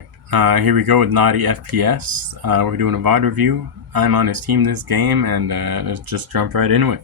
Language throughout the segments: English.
Here we go with Knotty FPS. We're doing a VOD review. I'm on his team this game, and let's just jump right into it.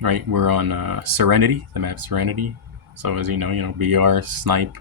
Right, we're on Serenity, the map Serenity. So as you know, BR, snipe,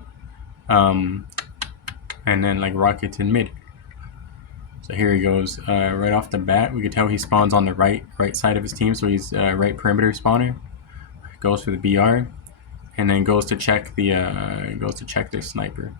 and then like rockets in mid. So here he goes. Right off the bat, we can tell he spawns on the right side of his team, so he's right perimeter spawner. Goes for the BR, and then goes to check their sniper.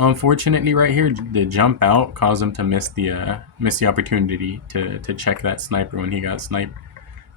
Unfortunately, right here, the jump out caused him to miss the opportunity to check that sniper when he got sniped.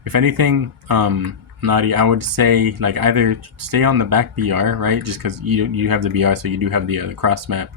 If anything, Knotty, I would say like either stay on the back BR, right? Just because you have the BR, so you do have the cross map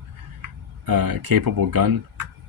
capable gun,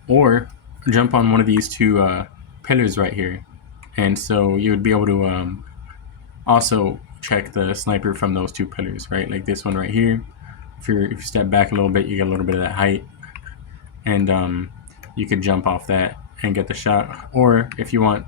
or jump on one of these two pillars right here, and so you would be able to also check the sniper from those two pillars, right? Like this one right here. If you step back a little bit, you get a little bit of that height, and you could jump off that and get the shot. Or if you want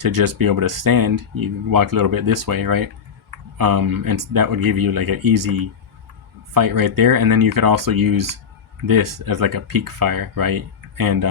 to just be able to stand, you walk a little bit this way, right? And that would give you like an easy fight right there. And then you could also use this as like a peak fire, right? And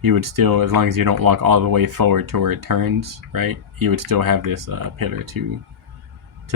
you would still, as long as you don't walk all the way forward to where it turns, right? You would still have this pillar to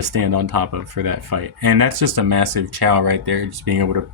stand on top of for that fight. And that's just a massive chow right there, just being able to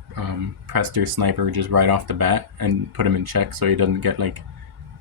press their sniper just right off the bat and put him in check so he doesn't get like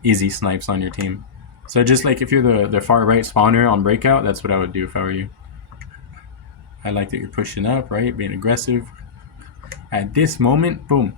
easy snipes on your team. So just like if you're the far right spawner on breakout, that's what I would do if I were you. I like that you're pushing up, right? Being aggressive. At this moment, boom,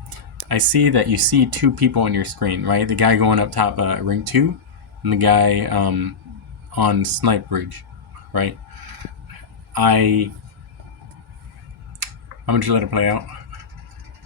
I see that you see two people on your screen, right? The guy going up top ring 2 and the guy on snipe bridge, right? I'm gonna just let it play out.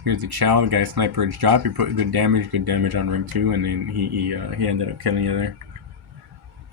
Here's the chal, the guy snipe bridge drop. You put good damage on ring 2, and then he ended up killing you there.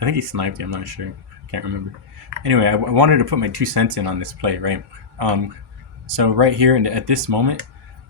I think he sniped you, I'm not sure. Can't remember. Anyway, I wanted to put my 2 cents in on this play, right? So right here, and at this moment,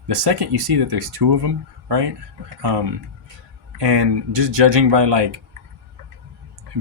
the second you see that there's 2 of them, right? And just judging by like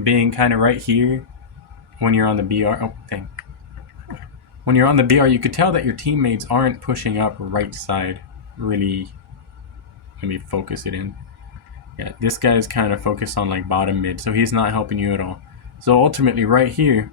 being kind of right here when you're on the BR. Oh, dang. When you're on the BR, you could tell that your teammates aren't pushing up right side. Really, let me focus it in. Yeah, this guy is kind of focused on like bottom mid, so he's not helping you at all. So ultimately, right here,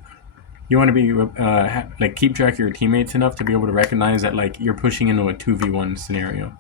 you want to be like keep track of your teammates enough to be able to recognize that like you're pushing into a 2v1 scenario.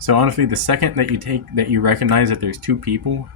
So honestly, the second that you recognize that there's 2 people,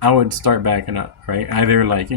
I would start backing up, right? Either like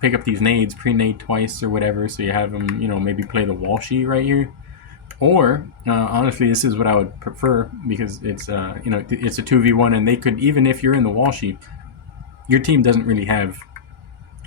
pick up these nades, pre-nade twice or whatever, so you have them, maybe play the wall sheet right here. Or honestly, this is what I would prefer because it's it's a 2v1, and they could, even if you're in the wall sheet, your team doesn't really have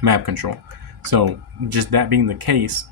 map control. So just that being the case,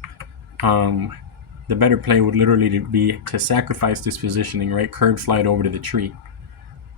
the better play would literally be to sacrifice this positioning, right? Curb slide over to the tree,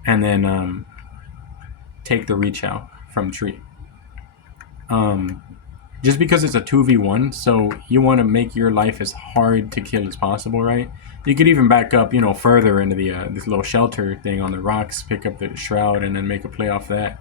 and then take the reach out from tree. Just because it's a 2v1, so you want to make your life as hard to kill as possible, right? You could even back up, further into the this little shelter thing on the rocks, pick up the shroud, and then make a play off that.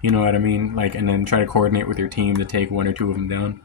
You know what I mean? Like, and then try to coordinate with your team to take 1 or 2 of them down.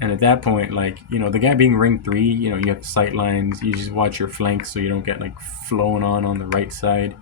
And at that point, like, the guy being ring 3, you have sight lines. You just watch your flanks so you don't get like flown on the right side.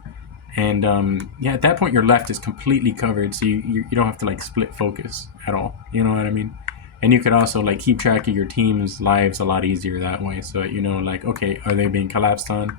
And yeah, at that point your left is completely covered, so you don't have to like split focus at all. You know what I mean? And you could also like keep track of your team's lives a lot easier that way, so that like, okay, are they being collapsed on?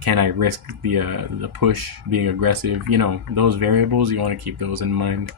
Can I risk the push being aggressive? Those variables, you want to keep those in mind.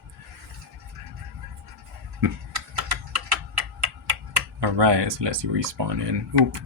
All right, so let's see, respawn in. Oop,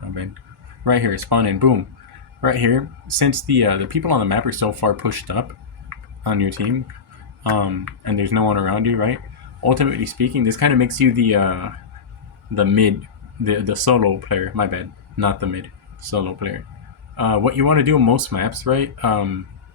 oh man, right here, spawn in, boom. Right here, since the people on the map are so far pushed up on your team, and there's no one around you, right? Ultimately speaking, this kind of makes you the mid, the solo player. My bad, not the mid, solo player. What you want to do on most maps, right,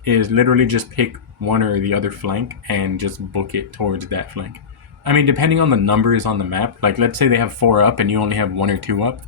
is literally just pick one or the other flank and just book it towards that flank. I mean, depending on the numbers on the map, like let's say they have 4 up and you only have 1 or 2 up,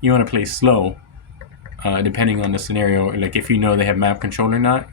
you want to play slow. Depending on the scenario, like if they have map control or not.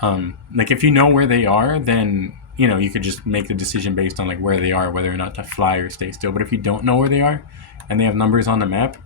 Like if you know where they are, then you could just make the decision based on like where they are, whether or not to fly or stay still. But if you don't know where they are and they have numbers on the map,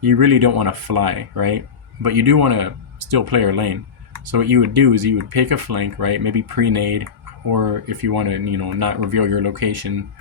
you really don't want to fly, right? But you do want to still play your lane. So what you would do is you would pick a flank, right? Maybe pre-nade, or if you want to, not reveal your location,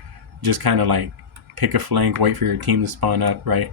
just kind of like pick a flank, wait for your team to spawn up, right?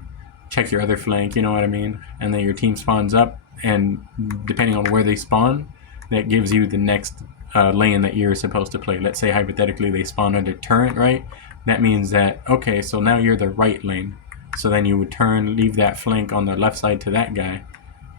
Check your other flank, you know what I mean? And then your team spawns up, and depending on where they spawn, that gives you the next lane that you're supposed to play. Let's say hypothetically they spawn under turret, right? That means that, okay, so now you're the right lane. So then you would turn, leave that flank on the left side to that guy,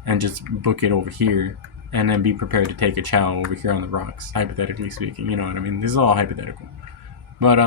and just book it over here, and then be prepared to take a chal over here on the rocks, hypothetically speaking, you know what I mean? This is all hypothetical. But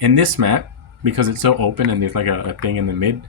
in this map, because it's so open and there's like a thing in the mid,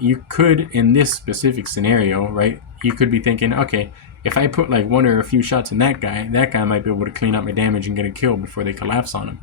you could, in this specific scenario, right, you could be thinking, okay, if I put like one or a few shots in that guy might be able to clean up my damage and get a kill before they collapse on him.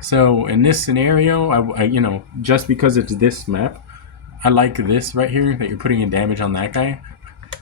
So in this scenario, I just because it's this map, I like this right here, that you're putting in damage on that guy.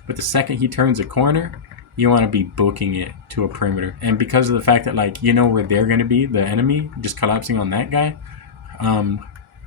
But the second he turns a corner, you want to be booking it to a perimeter. And because of the fact that, like, you know where they're going to be, the enemy, just collapsing on that guy,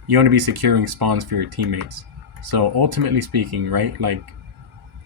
you want to be securing spawns for your teammates. So ultimately speaking, right, like,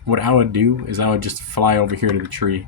what I would do is I would just fly over here to the tree,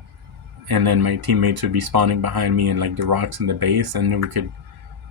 and then my teammates would be spawning behind me in like the rocks in the base, and then we could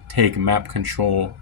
take map control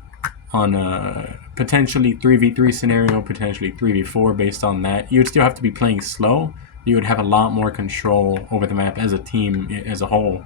on a potentially 3v3 scenario, potentially 3v4 based on that. You would still have to be playing slow. You would have a lot more control over the map as a team, as a whole,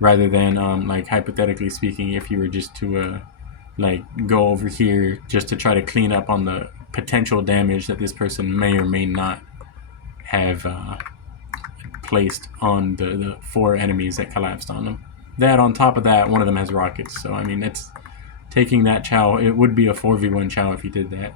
rather than like hypothetically speaking, if you were just to like go over here just to try to clean up on the potential damage that this person may or may not have placed on the 4 enemies that collapsed on them. That on top of that, one of them has rockets, so I mean, it's taking that chal. It would be a 4v1 chal if you did that.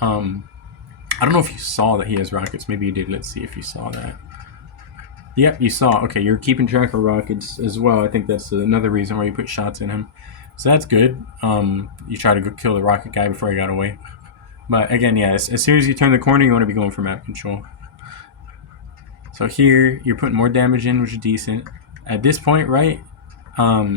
I don't know if you saw that he has rockets. Maybe you did. Let's see if you saw that. Yep, you saw. Okay, you're keeping track of rockets as well. I think that's another reason why you put shots in him. So that's good. You try to go kill the rocket guy before he got away. But again, yeah, as soon as you turn the corner, you want to be going for map control. So here, you're putting more damage in, which is decent. At this point, right,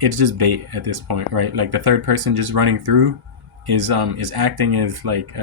it's just bait at this point, right? Like the third person just running through is acting as like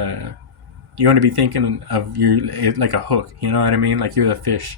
you want to be thinking of you like a hook, you know what I mean? Like you're the fish.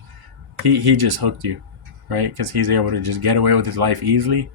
He just hooked you, right? Because he's able to just get away with his life easily,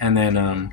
and then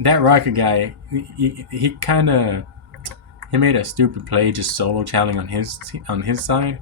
that rocket guy, he kind of made a stupid play just solo challing on his side,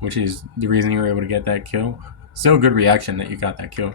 which is the reason you were able to get that kill. Still a good reaction that you got that kill.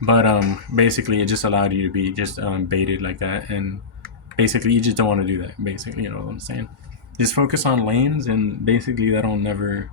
But basically, it just allowed you to be just baited like that, and basically, you just don't want to do that. Basically, you know what I'm saying? Just focus on lanes, and basically, that'll never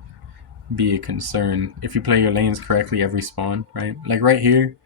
be a concern if you play your lanes correctly every spawn, right? Like right here,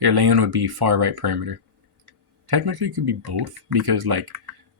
your lane would be far right perimeter. Technically, it could be both because like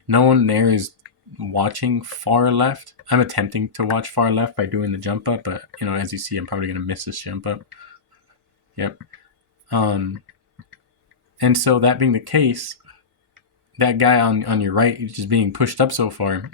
no one there is watching far left. I'm attempting to watch far left by doing the jump up, but you know, as you see, I'm probably gonna miss this jump up. Yep. And so that being the case, that guy on your right who's just being pushed up so far,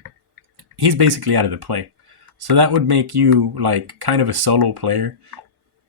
he's basically out of the play. So that would make you like kind of a solo player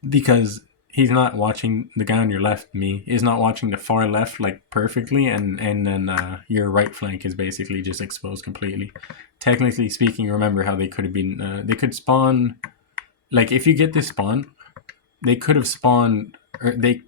because he's not watching the guy on your left, me, is not watching the far left like perfectly, and then your right flank is basically just exposed completely. Technically speaking, remember how they could have been, they could spawn, like if you get this spawn, they could have spawned, or they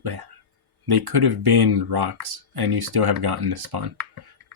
could have been rocks and you still have gotten this spawn.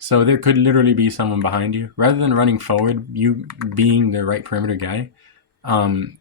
So there could literally be someone behind you. Rather than running forward, you being the right perimeter guy,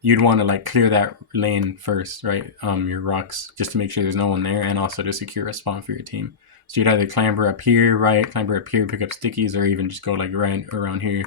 you'd want to like clear that lane first, right? Your rocks, just to make sure there's no one there, and also to secure a spawn for your team. So you'd either clamber up here, right? Clamber up here, pick up stickies, or even just go like right around here,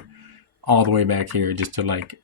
all the way back here, just to like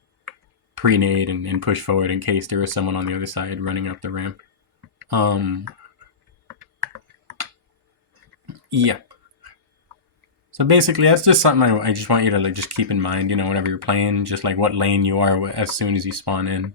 pre-nade and push forward in case there was someone on the other side running up the ramp. Yeah. So basically, that's just something I just want you to like just keep in mind, you know, whenever you're playing, just like what lane you are as soon as you spawn in,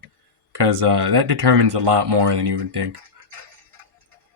because that determines a lot more than you would think.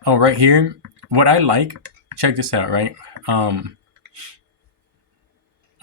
Oh, right here, what I like, check this out, right? I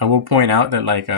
will point out that like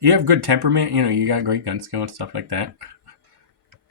you have good temperament, you know, you got great gun skill and stuff like that.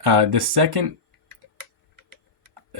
The second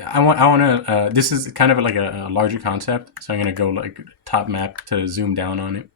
I want to, this is kind of like a larger concept, so I'm going to go like top map to zoom down on it,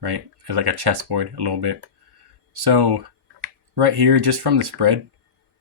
right? as like a chessboard a little bit. So right here, just from the spread,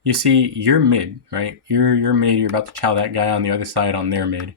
you see you're mid, right? You're mid. You're about to chow that guy on the other side on their mid.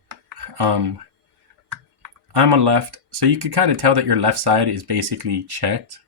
I'm on left, so you could kind of tell that your left side is basically checked,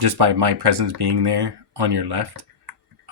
just by my presence being there on your left.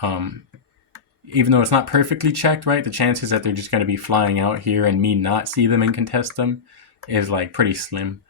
Even though it's not perfectly checked, right? The chances that they're just going to be flying out here and me not see them and contest them is like pretty slim.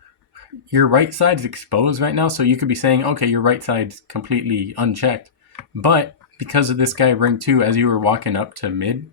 Your right side is exposed right now, so you could be saying, okay, your right side's completely unchecked. But because of this guy ring 2, as you were walking up to mid,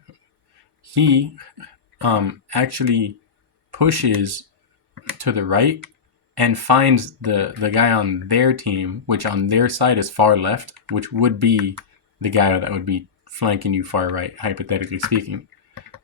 he actually pushes to the right and finds the guy on their team, which on their side is far left, which would be the guy that would be flanking you far right, hypothetically speaking.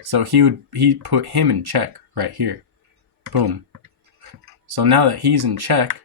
So he put him in check right here. Boom. So now that he's in check,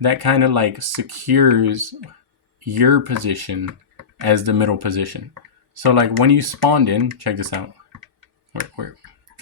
that kind of like secures your position as the middle position. So like when you spawned in, check this out. Where?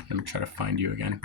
Let me try to find you again.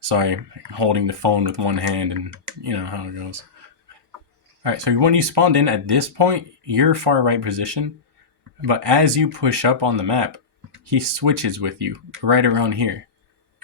Sorry, holding the phone with one hand, and you know how it goes. All right, so when you spawned in at this point, you're far right position, but as you push up on the map, he switches with you right around here,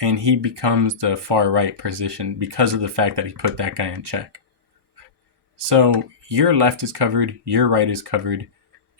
and he becomes the far right position because of the fact that he put that guy in check. So your left is covered, your right is covered,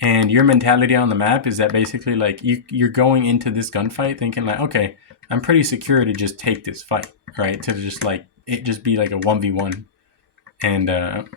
and your mentality on the map is that basically like you're going into this gunfight thinking like, okay, I'm pretty secure to just take this fight, right? To just like it just be like a 1v1. And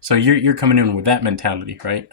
so you're coming in with that mentality, right?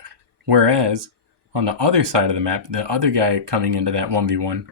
Whereas on the other side of the map, the other guy coming into that 1v1,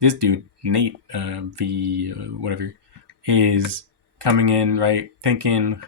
this dude, Nate whatever, is coming in, right, thinking,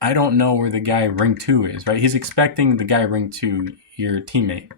I don't know where the guy ring 2 is, right? He's expecting the guy ring 2, your teammate.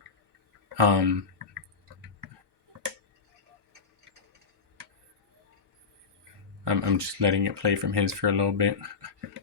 I'm just letting it play from his for a little bit.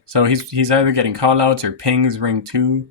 So he's either getting callouts or pings ring 2.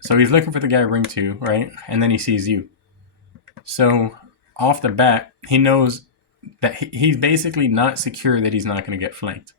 So he's looking for the guy ring 2, right? And then he sees you. So off the bat, he knows that he's basically not secure that he's not going to get flanked.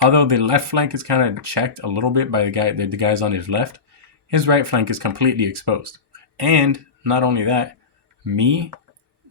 Although the left flank is kind of checked a little bit by the guys on his left, his right flank is completely exposed. And not only that, me,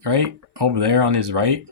right, over there on his right,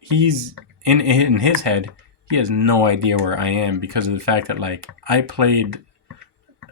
he's in his head, he has no idea where I am because of the fact that like I played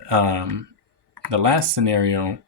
the last scenario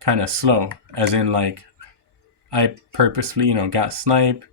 kind of slow, as in like I purposely, got sniped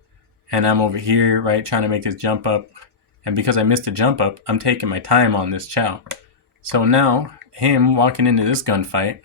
and I'm over here, right, trying to make this jump up. And because I missed a jump up, I'm taking my time on this chow. So now, him walking into this gunfight,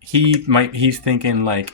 he's thinking like,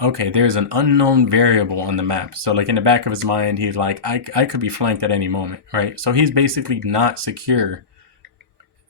okay, there's an unknown variable on the map. So like in the back of his mind, he's like, I could be flanked at any moment, right? So he's basically not secure,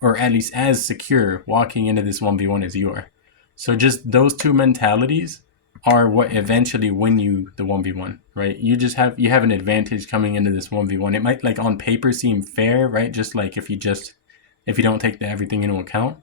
or at least as secure, walking into this 1v1 as you are. So just those two mentalities are what eventually win you the 1v1, right? You have an advantage coming into this 1v1. It might like on paper seem fair, right? Just like if you don't take everything into account,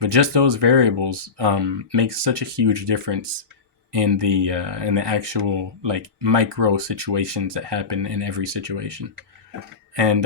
but just those variables make such a huge difference in the actual like micro situations that happen in every situation. And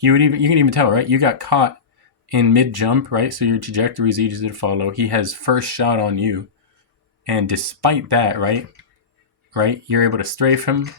you can even tell, right? You got caught in mid jump, right? So your trajectory is easy to follow. He has first shot on you. And despite that, right, you're able to strafe him.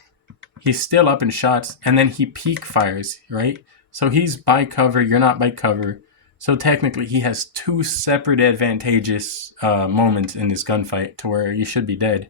He's still up in shots, and then he peek fires, right? So he's by cover, you're not by cover. So technically, he has two separate advantageous moments in this gunfight to where you should be dead.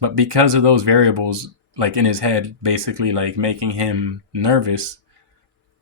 But because of those variables, like in his head, basically like making him nervous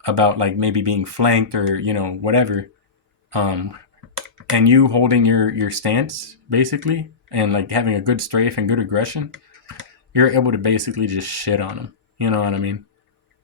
about like maybe being flanked or, whatever, and you holding your stance, basically, and like having a good strafe and good aggression, you're able to basically just shit on him. You know what I mean?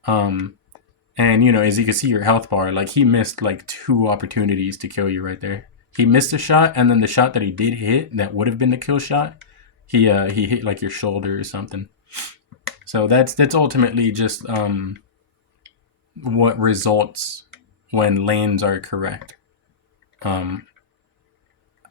And as you can see your health bar, like he missed like 2 opportunities to kill you right there. He missed a shot, and then the shot that he did hit that would have been the kill shot, he hit like your shoulder or something. So that's ultimately just what results when lanes are correct.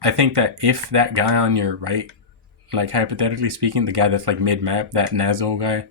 I think that if that guy on your right, like hypothetically speaking, the guy that's like mid-map, that Nazo guy,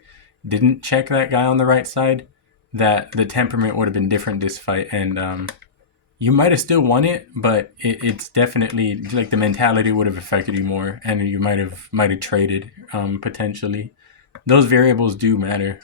didn't check that guy on the right side, that the temperament would have been different this fight, and you might have still won it, but it's definitely like the mentality would have affected you more, and you might have traded potentially. Those variables do matter.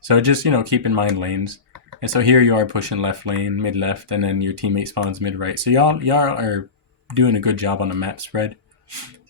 So just keep in mind lanes. And so here you are pushing left lane, mid left, and then your teammate spawns mid right. So y'all are doing a good job on the map spread.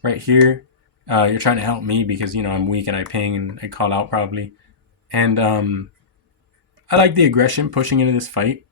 Right here, you're trying to help me because I'm weak and I ping and I call out probably. And I like the aggression pushing into this fight.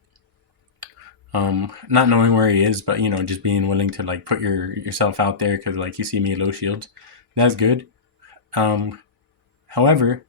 Not knowing where he is, but just being willing to like put yourself out there because like you see me low shields. That's good. However,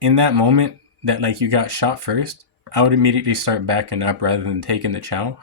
in that moment that like you got shot first, I would immediately start backing up rather than taking the chal,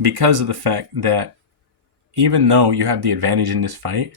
because of the fact that even though you have the advantage in this fight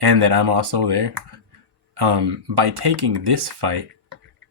and that I'm also there, by taking this fight,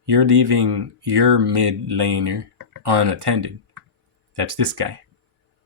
you're leaving your mid laner unattended. That's this guy.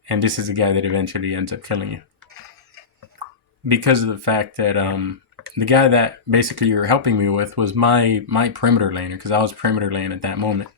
And this is the guy that eventually ends up killing you. Because of the fact that the guy that basically you were helping me with was my perimeter laner, because I was perimeter lane at that moment.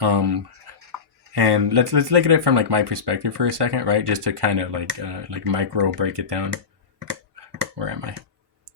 And let's look at it from like my perspective for a second, right? Just to kind of like micro break it down. Where am I?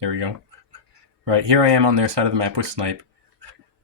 There we go. Right, here I am on their side of the map with snipe.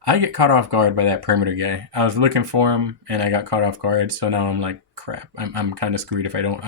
I get caught off guard by that perimeter guy. I was looking for him and I got caught off guard. So now I'm like, crap. I'm kind of screwed if I don't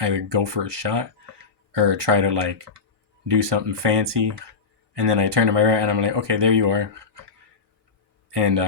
either go for a shot or try to like do something fancy. And then I turn to my right and I'm like, okay, there you are. And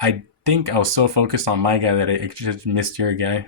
I think I was so focused on my guy that I just missed your guy.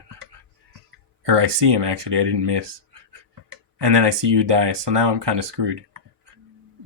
Or I see him actually, I didn't miss. And then I see you die, so now I'm kind of screwed.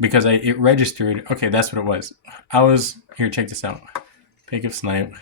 Because it registered, okay, that's what it was. Here, check this out. Pick up snipe.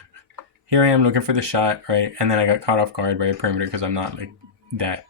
Here I am looking for the shot, right? And then I got caught off guard by a perimeter because I'm not like that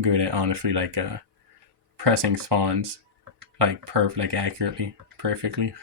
good at honestly like pressing spawns like accurately, perfectly.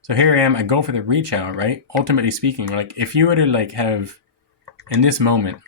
So here I am, I go for the reach out, right? Ultimately speaking, like if you were to like have in this moment,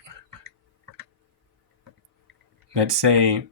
let's say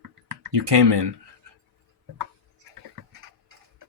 you came in,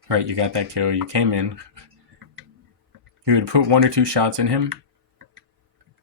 right? You got that kill, you came in, you would put 1 or 2 shots in him,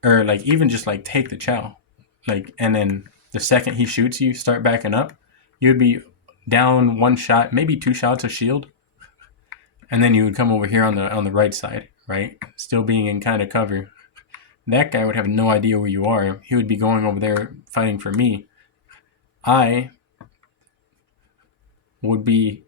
or like even just like take the chal, like, and then the second he shoots you, start backing up, you'd be down 1 shot, maybe 2 shots of shield, and then you would come over here on the right side, right? Still being in kind of cover. That guy would have no idea where you are. He would be going over there fighting for me. I would be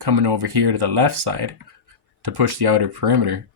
coming over here to the left side to push the outer perimeter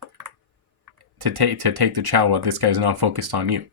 to take the chal while this guy's now focused on you,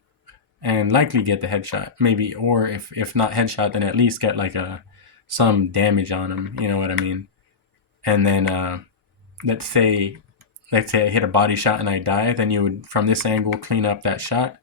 and likely get the headshot, maybe, or if not headshot, then at least get like some damage on him. You know what I mean? And then let's say I hit a body shot and I die, then you would from this angle clean up that shot.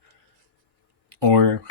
Or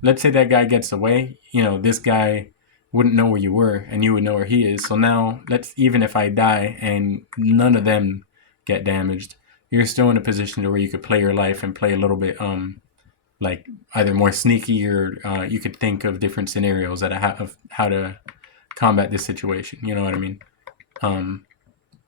let's say that guy gets away, this guy wouldn't know where you were and you would know where he is. So now even if I die and none of them get damaged, you're still in a position to where you could play your life and play a little bit like either more sneaky, or you could think of different scenarios of how to combat this situation. You know what I mean?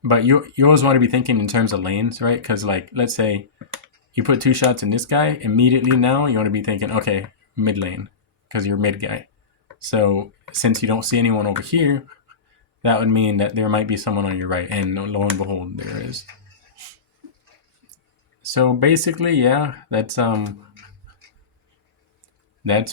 But you always want to be thinking in terms of lanes, right? Because like let's say you put 2 shots in this guy, immediately now you want to be thinking, okay, mid lane, because you're mid guy. So since you don't see anyone over here, that would mean that there might be someone on your right, and lo and behold, there is. So basically, yeah, that's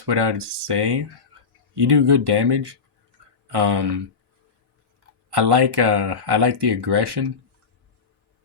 what I'd say. You do good damage. I like the aggression.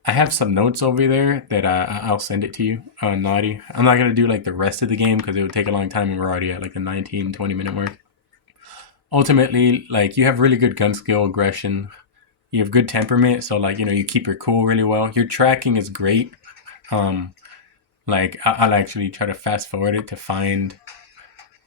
I have some notes over there that I'll send it to you, Knotty. I'm not gonna do like the rest of the game because it would take a long time, and we're already at like the 19-20 minute mark. Ultimately, like you have really good gun skill, aggression. You have good temperament, so like you keep your cool really well. Your tracking is great. Like I'll actually try to fast forward it to find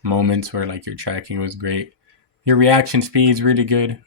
moments where like your tracking was great. Your reaction speed's really good.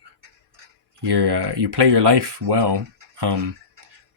You play your life well.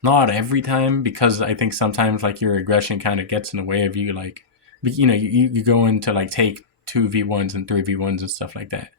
Not every time, because I think sometimes like your aggression kind of gets in the way of you. Like you go into like take 2v1s and 3v1s and stuff like that.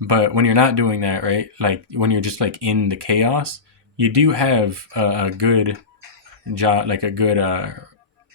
But when you're not doing that, right, like when you're just like in the chaos, you do have a good job, like a good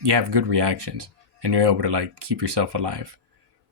you have good reactions, and you're able to like keep yourself alive.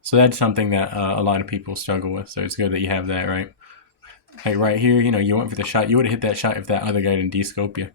So that's something that a lot of people struggle with. So it's good that you have that, right? Like right here, you know, you went for the shot. You would have hit that shot if that other guy didn't descope you.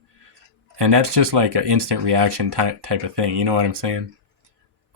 And that's just like an instant reaction type of thing. You know what I'm saying?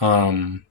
Um,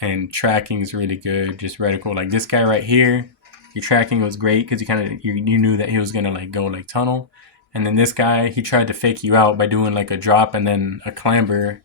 and tracking is really good. Just reticle. Like this guy right here, your tracking was great because you knew that he was gonna like go like tunnel. And then this guy, he tried to fake you out by doing like a drop and then a clamber,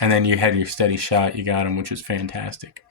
and then you had your steady shot. You got him, which was fantastic.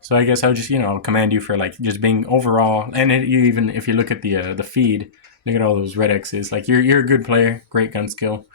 So I guess I would just commend you for like just being overall, and you even if you look at the feed, look at all those red X's. Like you're a good player, great gun skill.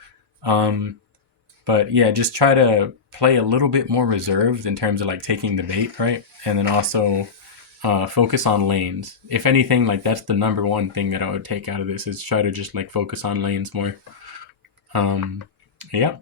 Um, but yeah, just try to play a little bit more reserved in terms of like taking the bait, right? And then also focus on lanes. If anything, like that's the number one thing that I would take out of this is try to just like focus on lanes more. Yeah,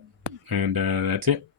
and that's it.